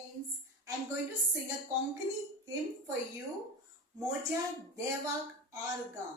friends. I'm going to sing a Konkani hymn for you. Moja Devak Arga.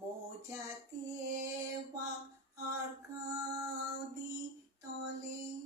Moja Devak Arga di tole.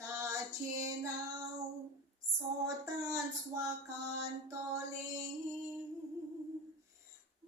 Taje now sotan swakan tole.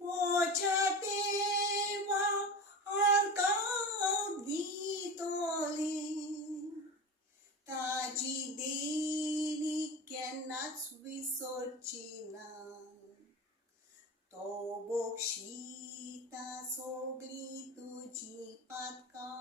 Moja Devak Arga di tole. Taji deni kenat visorchina. To bokshita sogli tuji patka.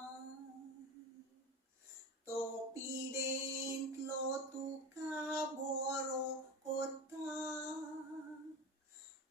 To pident lo tu kaboro kota.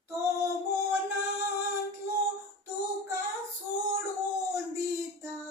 To monant lo tu kasodondita.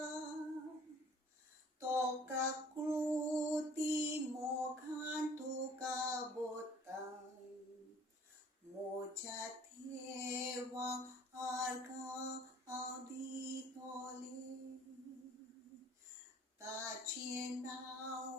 To kakruti mokhan tu kabotan. Moja Deva Arga Audi Tole. Tache now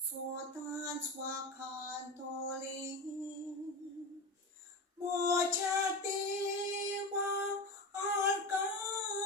Sotan Swakan Tole. Moja Deva Arga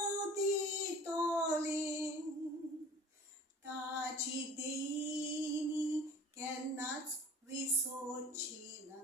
Audi Tole. Taji deni kenat visorchina.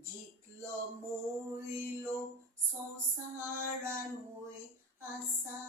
Jitlo moilo sonsaran moi asa.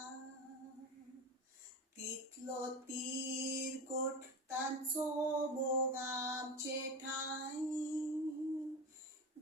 Titlo tirgot tanso bogam chetai.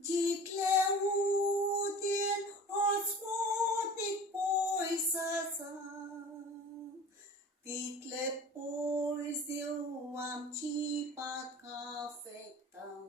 Jitle udien osmotic poisasa. Title pois eu am chipat kafektam.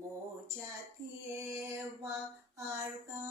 Moja Deva Arga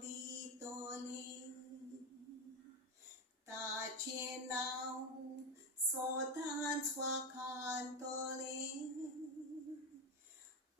di tole. Tache now sotan swakan tole.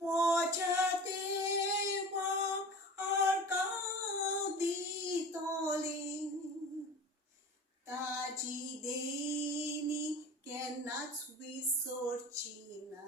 Moja Deva Arga di tole. Taji deni kenat visorchina.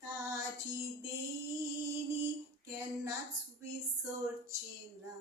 Taji deni kenat visorchina.